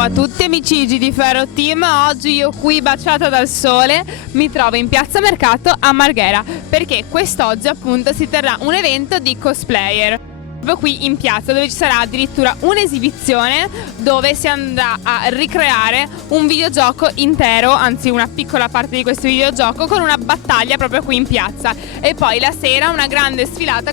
Ciao a tutti amici di GD Ferro Team, oggi io qui baciata dal sole mi trovo in Piazza Mercato a Marghera perché quest'oggi appunto si terrà un evento di cosplayer proprio qui in piazza, dove ci sarà addirittura un'esibizione dove si andrà a ricreare un videogioco intero, anzi una piccola parte di questo videogioco, con una battaglia proprio qui in piazza e poi la sera una grande sfilata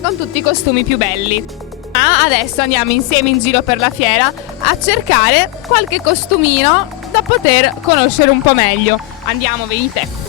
con tutti i costumi più belli. Ma adesso andiamo insieme in giro per la fiera a cercare qualche costumino da poter conoscere un po' meglio. Andiamo, venite!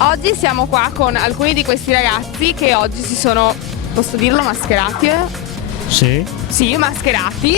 Oggi siamo qua con alcuni di questi ragazzi che oggi si sono, posso dirlo, mascherati? Sì. Sì, mascherati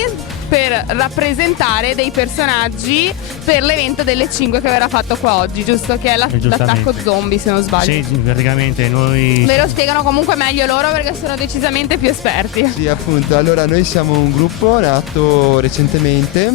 per rappresentare dei personaggi per l'evento delle 5 che verrà fatto qua oggi, giusto? Che è l'attacco zombie, se non sbaglio. Sì, praticamente noi... Ve lo spiegano comunque meglio loro perché sono decisamente più esperti. Sì, appunto, allora noi siamo un gruppo nato recentemente,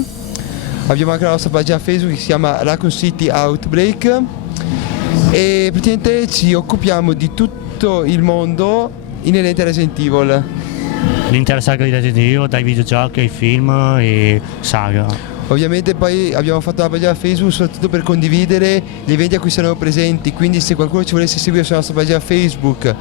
abbiamo anche la nostra pagina Facebook che si chiama Raccoon City Outbreak e praticamente ci occupiamo di tutto il mondo inerente a Resident Evil. L'intera saga di Resident Evil, dai videogiochi ai film e saga. Ovviamente poi abbiamo fatto la pagina Facebook soprattutto per condividere gli eventi a cui saremo presenti, quindi se qualcuno ci volesse seguire sulla nostra pagina Facebook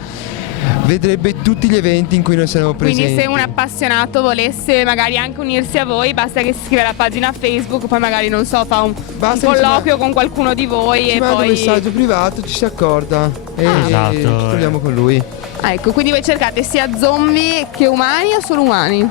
vedrebbe tutti gli eventi in cui noi saremo presenti. Quindi se un appassionato volesse magari anche unirsi a voi, basta che si scrive alla pagina Facebook, poi magari non so, fa un colloquio con qualcuno di voi e poi... un messaggio privato, ci si accorda e esatto, ci troviamo con lui. Ecco, quindi voi cercate sia zombie che umani o solo umani?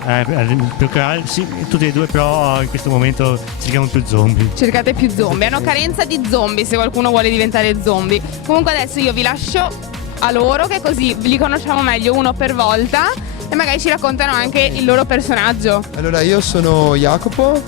Più che altro, sì, tutti e due, però in questo momento cerchiamo più zombie. Cercate più zombie, hanno carenza di zombie se qualcuno vuole diventare zombie. Comunque adesso io vi lascio a loro che così li conosciamo meglio uno per volta e magari ci raccontano anche il loro personaggio. Allora io sono Jacopo,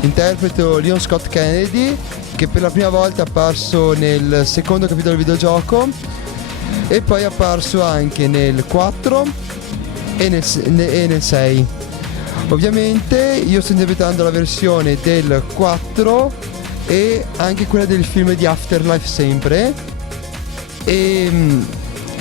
interpreto Leon Scott Kennedy che per la prima volta è apparso nel secondo capitolo del videogioco e poi è apparso anche nel 4 e nel 6. Ovviamente io sto interpretando la versione del 4 e anche quella del film di Afterlife sempre e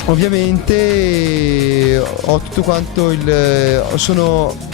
ovviamente ho tutto quanto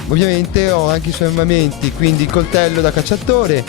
ovviamente ho anche i suoi armamenti, quindi il coltello da cacciatore,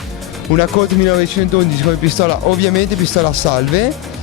una Colt 1911 come pistola, ovviamente pistola a salve.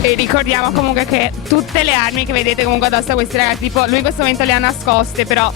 E ricordiamo comunque che tutte le armi che vedete comunque addosso a questi ragazzi, tipo lui in questo momento le ha nascoste, però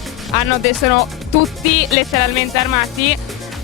sono tutti letteralmente armati.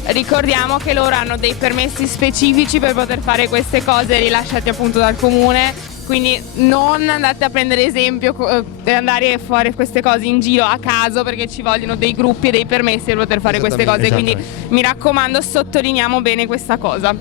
Ricordiamo che loro hanno dei permessi specifici per poter fare queste cose rilasciati appunto dal comune. Quindi non andate a prendere esempio e andare a fare queste cose in giro a caso perché ci vogliono dei gruppi e dei permessi per poter fare queste cose. Quindi mi raccomando, sottolineiamo bene questa cosa.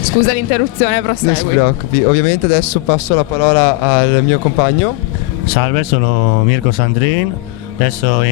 Scusa l'interruzione, prosegui. Non si preoccupi, ovviamente adesso passo la parola al mio compagno. Salve, sono Mirko Sandrin, adesso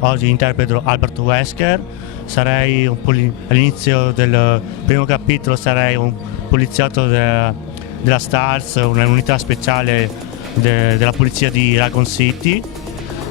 oggi interpreto Albert Wesker. Sarei all'inizio del primo capitolo sarei un poliziotto della STARS, un'unità speciale della polizia di Raccoon City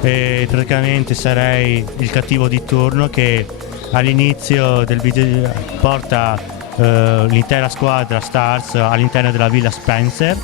e praticamente sarei il cattivo di turno che all'inizio del video porta l'intera squadra STARS all'interno della villa Spencer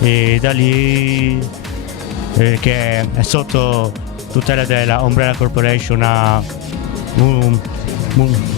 e da lì che è sotto tutela della Umbrella Corporation a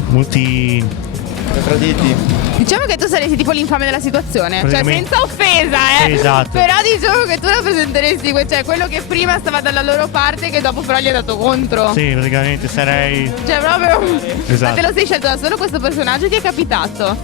multi... Diciamo che tu saresti tipo l'infame della situazione, cioè senza offesa, esatto. Però diciamo che tu rappresenteresti quello che prima stava dalla loro parte che dopo però gli ha dato contro. Sì, praticamente sarei... Cioè proprio... Esatto. Ma te lo sei scelto da solo questo personaggio, ti è capitato?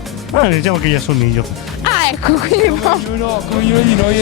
Diciamo che gli assomiglio. Ah, ecco, quindi Ognuno di noi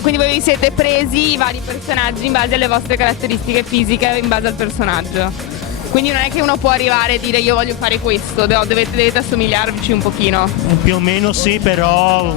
quindi voi vi siete presi i vari personaggi in base alle vostre caratteristiche fisiche, in base al personaggio. Quindi non è che uno può arrivare e dire io voglio fare questo, no, dovete assomigliarci un pochino. Più o meno sì, però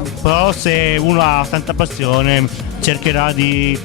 se uno ha tanta passione cercherà di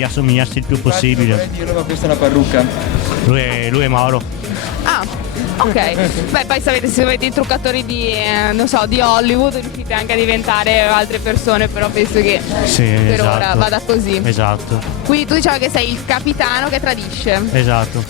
assomigliarsi il più possibile. Non vorrei dirlo, ma questa è una parrucca. Lui è Mauro. Ah, Ok, beh poi se avete i truccatori di, non so, di Hollywood riuscite anche a diventare altre persone, però penso che Sì, per esatto. ora vada così. Esatto, Quindi tu diciamo che sei il capitano che tradisce. esatto.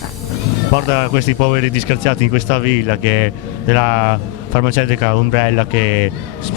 Porta questi poveri disgraziati in questa villa che della farmaceutica Umbrella che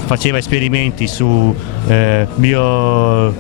faceva esperimenti su bioarmi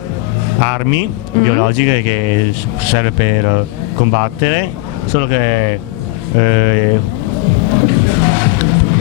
biologiche che serve per combattere, solo che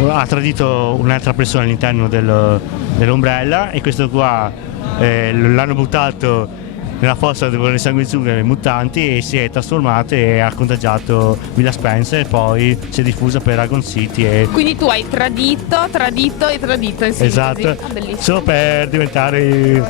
ha tradito un'altra persona all'interno dell'Umbrella e questo qua l'hanno buttato nella fossa con le sanguisughe mutanti e si è trasformato e ha contagiato Villa Spencer e poi si è diffusa per Argon City e Quindi tu hai tradito in sintesi. esatto, Ah, bellissimo. solo per diventare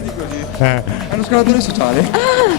È uno scalatore sociale.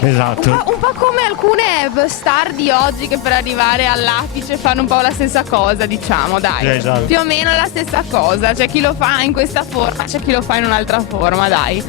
esatto. Un po' come alcune star di oggi che per arrivare all'apice fanno un po' la stessa cosa, diciamo, dai. Esatto. Più o meno la stessa cosa. C'è chi lo fa in questa forma, c'è chi lo fa in un'altra forma, dai.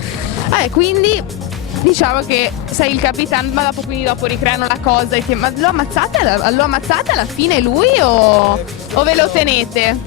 Quindi diciamo che sei il capitano, ma dopo ricreano la cosa e ma lo ammazzate alla fine lui o ve lo tenete?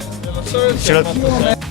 Ce l'ho-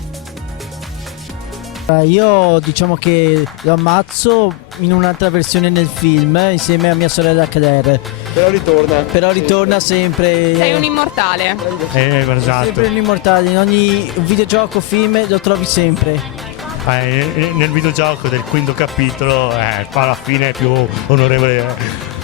Io diciamo che lo ammazzo in un'altra versione nel film insieme a mia sorella Claire. Però Ritorna sempre. Sei un immortale. esatto. Sempre un immortale, in ogni videogioco, film lo trovi sempre. Nel videogioco del quinto capitolo alla fine è più onorevole.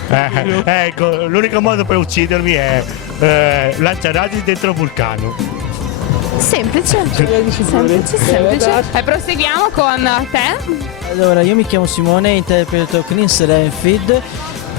Ecco, l'unico modo per uccidermi è lanciarmi dentro un vulcano. Semplice. Proseguiamo con te. Allora, io mi chiamo Simone, interpreto Chris Redfield,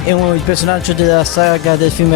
è il personaggio della saga del film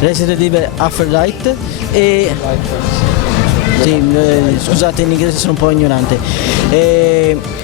Resident Evil Afterlife e sì, scusate, in inglese sono un po' ignorante.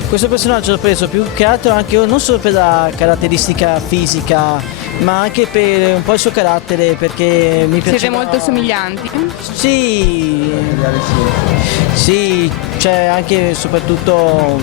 Questo personaggio l'ho preso più che altro anche non solo per la caratteristica fisica, ma anche per un po' il suo carattere, perché mi piace. Siete molto somiglianti. Sì, cioè anche soprattutto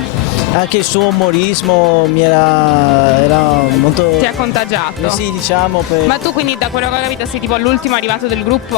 anche il suo umorismo era molto. Ti ha contagiato. Sì, diciamo. Ma tu quindi da quello che ho capito sei tipo l'ultimo arrivato del gruppo?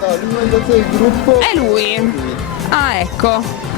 No, l'ultimo del gruppo. È lui. Ah, ecco.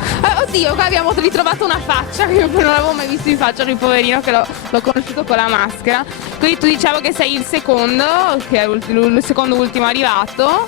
Oddio, qua abbiamo ritrovato una faccia che io non l'avevo mai visto in faccia di poverino che l'ho conosciuto con la maschera. Quindi tu diciamo che sei il secondo, che è il secondo ultimo arrivato.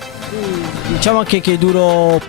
Diciamo anche che duro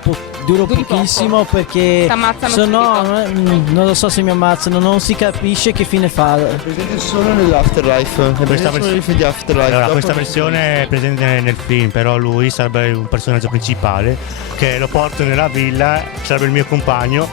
Duri pochissimo poco. perché Ti ammazzano se no subito. non lo so se mi ammazzano, non si capisce che fine fa. È presente solo nell'Afterlife. È presente solo nel film di Afterlife. Allora, Dopo- questa versione è presente nel film, però lui sarebbe un personaggio principale che lo porto nella villa, sarebbe il mio compagno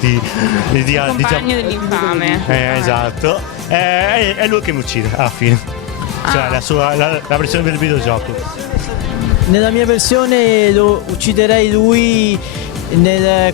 Compagno dell'infame. esatto. È lui che mi uccide alla fine. Cioè la versione del videogioco. Nella mia versione lo ucciderei lui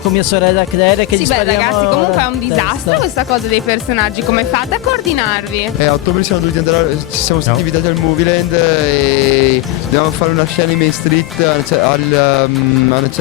con mia sorella Claire che Sì, gli beh spariamo ragazzi, comunque è un la disastro testa. questa cosa dei personaggi. Come fate a coordinarvi? A ottobre siamo dovuti andare, ci siamo stati invitati al Movieland e dobbiamo fare una scena in Main Street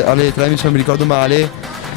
alle 3, se non mi ricordo male.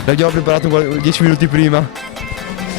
L'abbiamo preparato 10 minuti prima.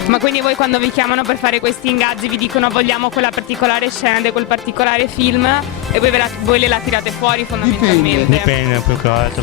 Ma quindi voi quando vi chiamano per fare questi ingaggi vi dicono vogliamo quella particolare scena di quel particolare film e voi la tirate fuori fondamentalmente? Dipende, più che altro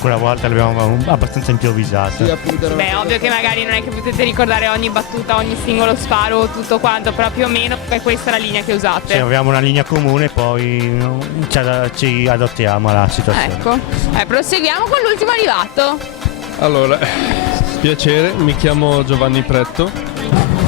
quella volta l'abbiamo abbastanza improvvisato. Sì, appunto, era- Beh, ovvio che magari non è che potete ricordare ogni battuta, ogni singolo sparo, tutto quanto, però più o meno è questa la linea che usate. Sì, abbiamo una linea comune e poi ci adattiamo alla situazione. Ecco, proseguiamo con l'ultimo arrivato. Allora, piacere, mi chiamo Giovanni Pretto.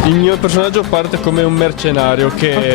Il mio personaggio parte come un mercenario che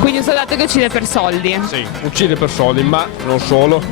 Quindi un soldato che uccide per soldi. sì, uccide per soldi, ma non solo.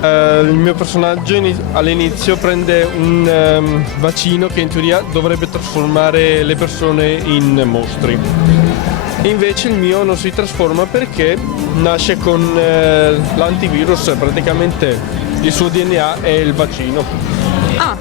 Il mio personaggio all'inizio prende un vaccino che in teoria dovrebbe trasformare le persone in mostri. E invece il mio non si trasforma perché nasce con l'antivirus, praticamente il suo DNA è il vaccino. Ah,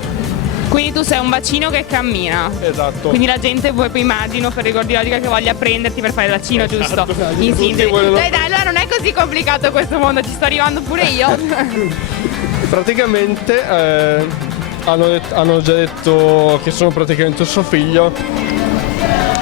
quindi tu sei un bacino che cammina. Esatto. Quindi la gente poi immagino per ricordi logica che voglia prenderti per fare il vaccino, giusto? In Tutti sintesi. vogliono- Dai, allora non è così complicato questo mondo, ci sto arrivando pure io. Praticamente hanno già detto che sono praticamente suo figlio.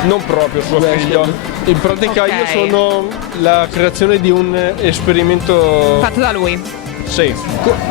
Non proprio suo figlio. In pratica Ok. io sono la creazione di un esperimento Fatto da lui. Sì,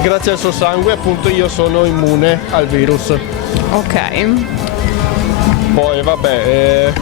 grazie al suo sangue appunto io sono immune al virus. Ok. Poi vabbè,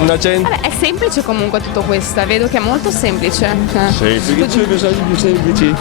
un agente... Vabbè, è semplice comunque tutto questo, vedo che è molto semplice. Sì, Perché c'è i personaggi più semplici?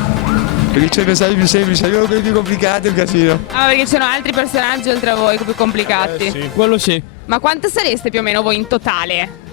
Perché c'è i personaggi più semplici, arrivano quelli più complicati, è un casino. Ah, perché ci sono altri personaggi oltre a voi più complicati. sì. Quello sì, Ma quanto sareste più o meno voi in totale?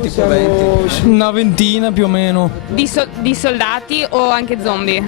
Tipo 20 una ventina più o meno. Di soldati o anche zombie?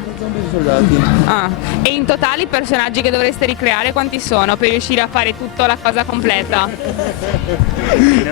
soldati. Ah. E in totale i personaggi che dovreste ricreare quanti sono per riuscire a fare tutta la cosa completa?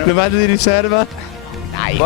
Domanda di riserva? Dai.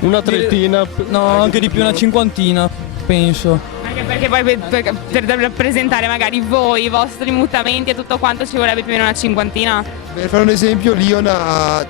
Una trentina. No, anche di più, una cinquantina, penso. Anche perché poi per rappresentare magari voi, i vostri mutamenti e tutto quanto ci vorrebbe più o meno una cinquantina. Per fare un esempio, Leon ha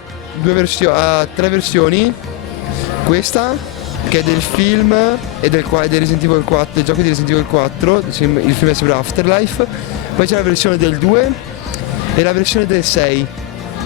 tre versioni. Questa, che è del film e del Resident Evil 4, del gioco di Resident Evil 4, il film è sempre Afterlife. Poi c'è la versione del 2 e la versione del 6.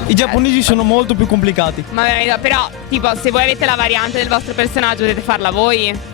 I giapponesi sono molto più complicati. Ma veramente, però, tipo, se voi avete la variante del vostro personaggio, dovete farla voi?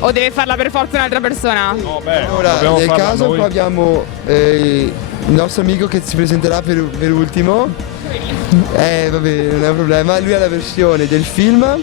O deve farla per forza un'altra persona? No, beh, Ora, dobbiamo nel farla caso noi. qua abbiamo il nostro amico che si presenterà per ultimo. Vabbè, non è un problema. Lui ha la versione del film.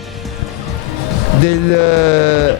Del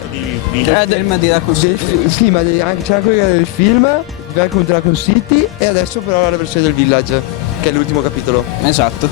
film di Raccoon City. sì, ma c'è anche quella del film, Welcome to Raccoon City, e adesso però ha la versione del Village, che è l'ultimo capitolo. Esatto.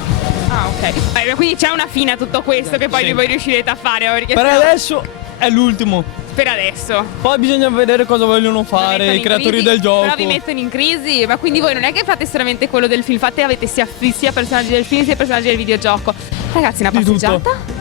Ah, ok. Quindi c'è una fine a tutto questo che poi voi riuscirete a fare. Perché Per sennò- adesso è l'ultimo. Per adesso. Poi bisogna vedere cosa vogliono Vi fare mettono i in creatori crisi, del gioco. Però vi mettono in crisi. Ma quindi voi non è che fate solamente quello del film, avete sia personaggi del film sia personaggi del videogioco. Ragazzi, una Di tutto. passeggiata?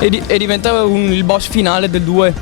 E diventa il boss finale del 2.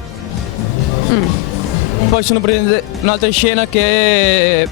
Poi sono presente un'altra scena che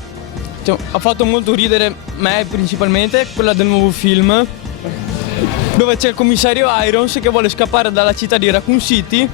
ha fatto molto ridere me principalmente, quella del nuovo film, dove c'è il commissario Irons che vuole scappare dalla città di Raccoon City.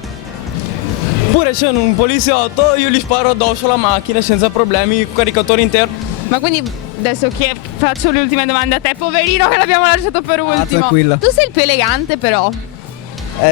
Pure sono un poliziotto, io gli sparo addosso alla macchina senza problemi, caricatore interno. Ma quindi adesso faccio le ultime domande a te, poverino, che l'abbiamo lasciato per ultimo. tranquilla. Tu sei il più elegante, però.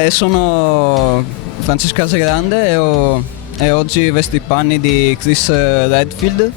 Sono Francesco Casagrande e oggi vesto i panni di Chris Redfield,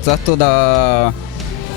tratto da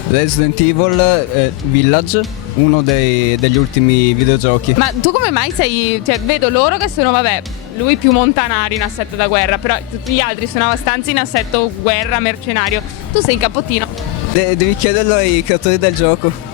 Resident Evil Village, uno degli ultimi videogiochi. Ma tu come mai sei. Cioè, vedo loro che sono, vabbè, lui più montanari in assetto da guerra, però tutti gli altri sono abbastanza in assetto guerra, mercenario. Tu sei in capottino. Devi chiederlo ai creatori del gioco.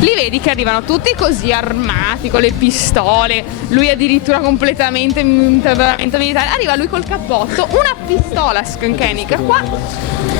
Li vedi che arrivano tutti così armati, con le pistole, lui addirittura completamente in intervento militare. Arriva lui col cappotto, una pistola scanchenica qua,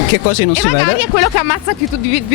Che quasi non e si magari vede. è quello che ammazza più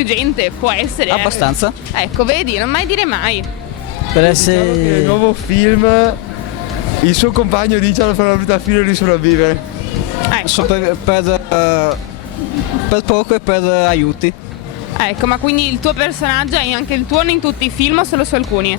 gente, può essere. Abbastanza. Ecco, vedi, non mai dire mai. Per Diciamo che nel essere. nuovo film il suo compagno Richard farà una brutta fine di sopravvivere. Ecco, Per poco e per aiuti. ecco, ma quindi il tuo personaggio è anche il tuo in tutti i film o solo su alcuni?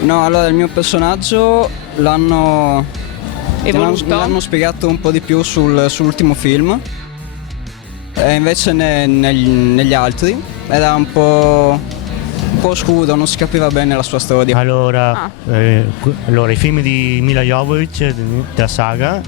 No, allora il mio personaggio l'hanno Evoluto? me l'hanno spiegato un po' di più sull'ultimo film. E invece negli altri era un po' oscuro, non si capiva bene la sua storia. Allora, i film di Mila Jovovich della saga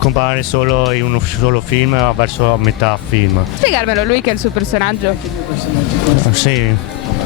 compare solo in uno solo film verso metà film. Spiegarmelo, lui che è il suo personaggio. Sì,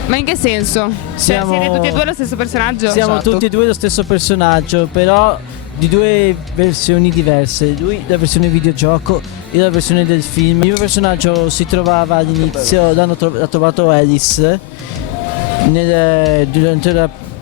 Ma in che senso? Siamo- Cioè, siete tutti e due lo stesso personaggio? Siamo Siamo tutti e due lo stesso personaggio, però di due versioni diverse. Lui la versione videogioco e la versione del film. Il mio personaggio si trovava all'inizio, l'ha trovato Alice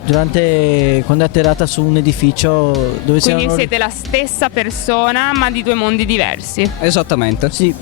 durante quando è atterrata su un edificio dove Quindi c'erano. siete la stessa persona ma di due mondi diversi. Esattamente. Sì,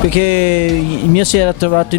perché il mio si era trovato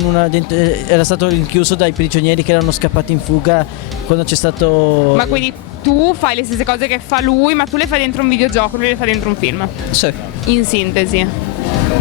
era stato rinchiuso dai prigionieri che erano scappati in fuga quando c'è stato. Ma quindi tu fai le stesse cose che fa lui, ma tu le fai dentro un videogioco, lui le fa dentro un film. Sì. In sintesi.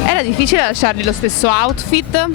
Era difficile lasciargli lo stesso outfit?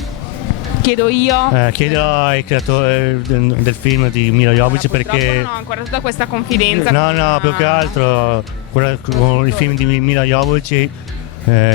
Chiedo io. chiedo ai creatori del film di Mila Jovovich Purtroppo perché... non ho ancora tutta questa confidenza. No, più che altro con i film di Mila Jovovich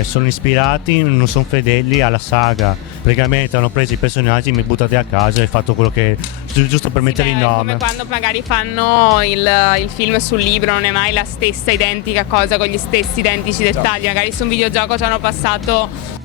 sono ispirati, non sono fedeli alla saga. Praticamente hanno preso i personaggi, mi buttati a casa e fatto quello che giusto per mettere il È nome. come quando magari fanno il film sul libro, non è mai la stessa identica cosa con gli stessi identici dettagli. Magari su un videogioco ci hanno passato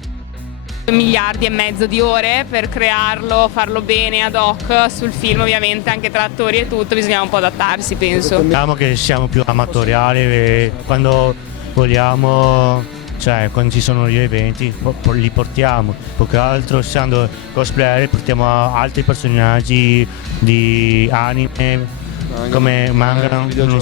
miliardi e mezzo di ore per crearlo, farlo bene ad hoc. Sul film ovviamente anche tra attori e tutto bisognava un po' adattarsi, penso. Diciamo che siamo più amatoriali e quando vogliamo, cioè quando ci sono gli eventi li portiamo, più che altro essendo cosplayer portiamo altri personaggi di anime come manga, non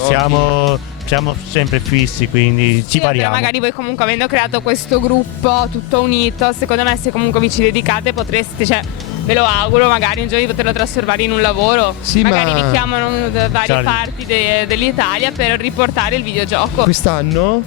siamo sempre fissi, quindi ci Sì, però variamo. magari voi comunque avendo creato questo gruppo tutto unito, secondo me se comunque vi ci dedicate potreste, cioè ve lo auguro magari un giorno di poterlo trasformare in un lavoro. Sì, magari ma- vi chiamano da varie Ciao. parti dell'Italia per riportare il videogioco. Quest'anno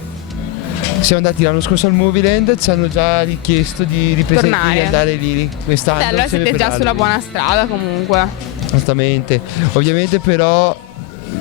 siamo andati l'anno scorso al Movieland, ci hanno già richiesto di riprendere, Tornare. di andare lì. Quest'anno Beh, allora siamo siete per già sulla Halloween. buona strada comunque. Esattamente. Ovviamente però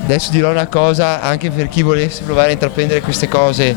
adesso dirò una cosa anche per chi volesse provare a intraprendere queste cose.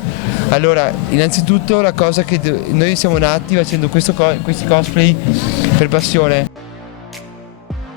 Allora, innanzitutto la cosa che noi siamo nati facendo questi cosplay per passione.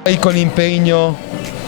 Poi con l'impegno,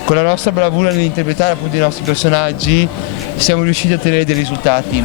con la nostra bravura nell'interpretare appunto i nostri personaggi, siamo riusciti a ottenere dei risultati.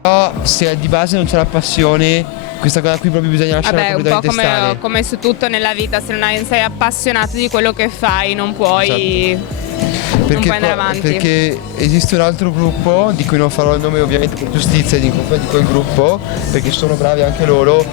Però se di base non c'è la passione, questa cosa qui proprio bisogna lasciarla Vabbè, un po' completamente stare. come su tutto nella vita, se non sei appassionato di quello che fai non puoi, non puoi andare avanti. Perché esiste un altro gruppo di cui non farò il nome ovviamente per giustizia di quel gruppo, perché sono bravi anche loro,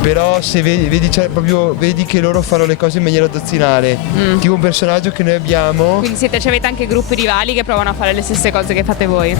però se vedi, cioè, proprio vedi che loro fanno le cose in maniera dozzinale, tipo un personaggio che noi abbiamo. Quindi avete anche gruppi rivali che provano a fare le stesse cose che fate voi.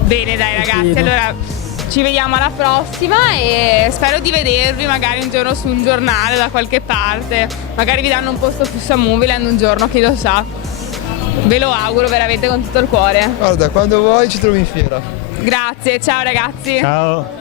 Bene dai ragazzi, allora ci vediamo alla prossima e spero di vedervi magari un giorno su un giornale da qualche parte. Magari vi danno un posto fisso a Movieland un giorno, chi lo sa. Ve lo auguro veramente con tutto il cuore. Guarda, quando vuoi ci trovi in fiera. Grazie, ciao ragazzi. Ciao.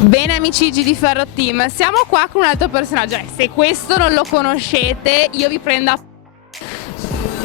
Bene amici di Ferro Team, siamo qua con un altro personaggio. Se questo non lo conoscete, io vi prendo a...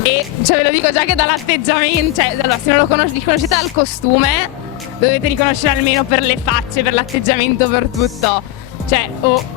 E cioè ve lo dico già che dall'atteggiamento, cioè allora, se non lo riconoscete dal costume, dovete riconoscere almeno per le facce, per l'atteggiamento, per tutto. Cioè,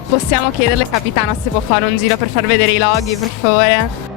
possiamo chiederle capitano se può fare un giro per far vedere i loghi, per favore?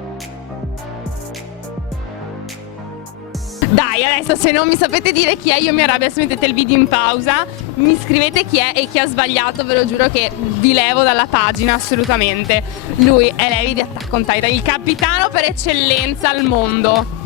Dai, adesso se non mi sapete dire chi è, io mi arrabbio, se mettete il video in pausa, mi scrivete chi è e chi ha sbagliato, ve lo giuro che vi levo dalla pagina assolutamente. Lui è Levi di Attack on Titan, il capitano per eccellenza al mondo.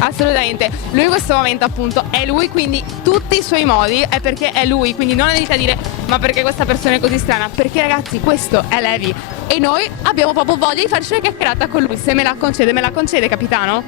Assolutamente, lui in questo momento appunto è lui, quindi tutti i suoi modi è perché è lui, quindi non andate a dire ma perché questa persona è così strana, perché ragazzi questo è Levi e noi abbiamo proprio voglia di farci una chiacchierata con lui. Se me la concede capitano?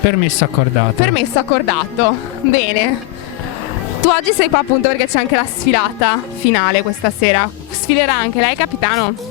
Permesso accordato. Permesso accordato. Bene. Tu oggi sei qua appunto perché c'è anche la sfilata finale questa sera. Sfilerà anche lei, capitano?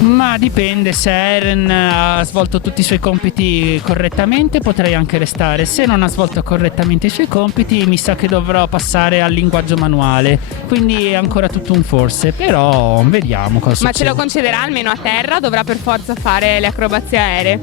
Ma dipende, se Eren ha svolto tutti i suoi compiti correttamente potrei anche restare. Se non ha svolto correttamente i suoi compiti mi sa che dovrò passare al linguaggio manuale. Quindi è ancora tutto un forse, però vediamo cosa succede. Ma ce lo concederà almeno a terra? Dovrà per forza fare le acrobazie aeree?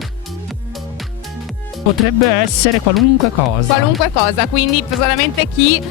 Potrebbe essere qualunque cosa. Qualunque cosa, quindi solamente chi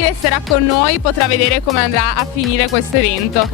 resterà con noi potrà vedere come andrà a finire questo evento.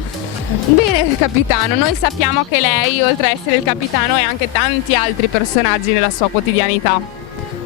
Bene capitano, noi sappiamo che lei oltre a essere il capitano è anche tanti altri personaggi nella sua quotidianità,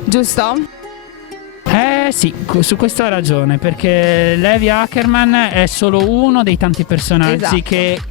giusto? Sì, su questo ha ragione, perché Levi Ackerman è solo uno dei tanti personaggi Esatto. che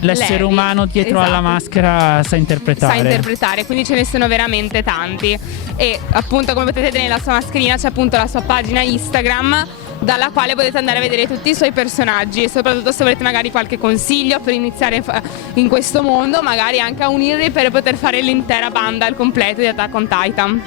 l'essere Levi, umano dietro alla esatto. maschera sa interpretare. Sa interpretare, quindi ce ne sono veramente tanti. E appunto come potete vedere nella sua mascherina c'è appunto la sua pagina Instagram dalla quale potete andare a vedere tutti i suoi personaggi e soprattutto se volete magari qualche consiglio per iniziare in questo mondo, magari anche a unirli per poter fare l'intera banda al completo di Attack on Titan.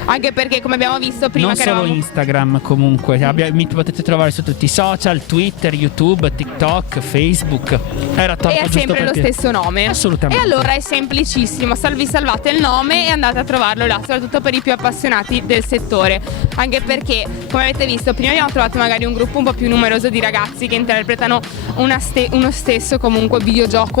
Anche perché come abbiamo visto prima non che solo eravamo... Instagram comunque, mi potete trovare su tutti i social, Twitter, YouTube, TikTok, Facebook. Era E tanto ha giusto sempre lo perché- stesso nome. Assolutamente. E allora è semplicissimo, salvate il nome e andate a trovarlo là, soprattutto per i più appassionati del settore. Anche perché, come avete visto, prima abbiamo trovato magari un gruppo un po' più numeroso di ragazzi che interpretano uno stesso comunque videogioco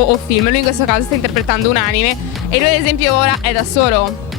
o film. Lui in questo caso sta interpretando un anime e lui ad esempio ora è da solo.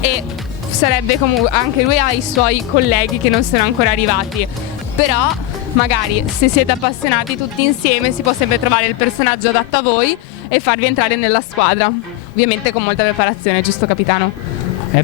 E sarebbe comunque, anche lui ha i suoi colleghi che non sono ancora arrivati, però magari se siete appassionati tutti insieme si può sempre trovare il personaggio adatto a voi e farvi entrare nella squadra, ovviamente con molta preparazione, giusto capitano?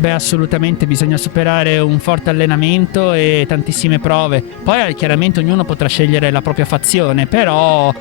Assolutamente, bisogna superare un forte allenamento e tantissime prove. Poi chiaramente ognuno potrà scegliere la propria fazione, però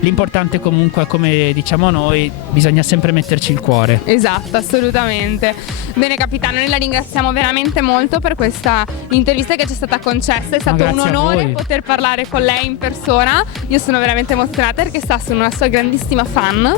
l'importante comunque, come diciamo noi, bisogna sempre metterci il cuore. Esatto, assolutamente. Bene capitano, noi la ringraziamo veramente molto per questa intervista che ci è stata concessa, è stato un grazie a onore voi. poter parlare con lei in persona, io sono veramente emozionata perché sono una sua grandissima fan,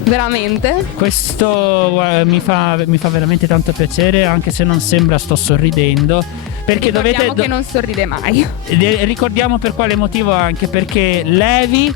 veramente. Questo mi fa veramente tanto piacere, anche se non sembra sto sorridendo, perché Ricordiamo che non sorride mai. ricordiamo per quale motivo, anche perché Levi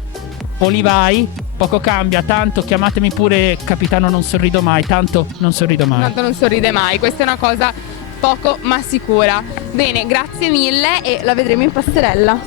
Olivai poco cambia, tanto chiamatemi pure capitano non sorrido mai, tanto non sorrido mai. Tanto non sorride mai, questa è una cosa poco ma sicura. Bene, grazie mille e la vedremo in passerella.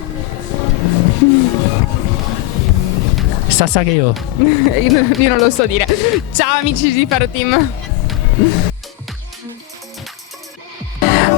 Sa che io. Io non lo so dire. Ciao amici di Faro Team.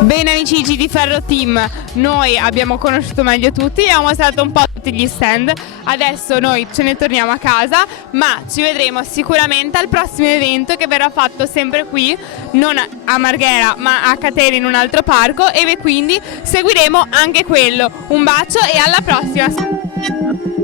Bene amici di Ferro Team, noi abbiamo conosciuto meglio tutti, abbiamo mostrato un po' tutti gli stand, adesso noi ce ne torniamo a casa, ma ci vedremo sicuramente al prossimo evento che verrà fatto sempre qui, non a Marghera ma a Catene in un altro parco, e quindi seguiremo anche quello. Un bacio e alla prossima!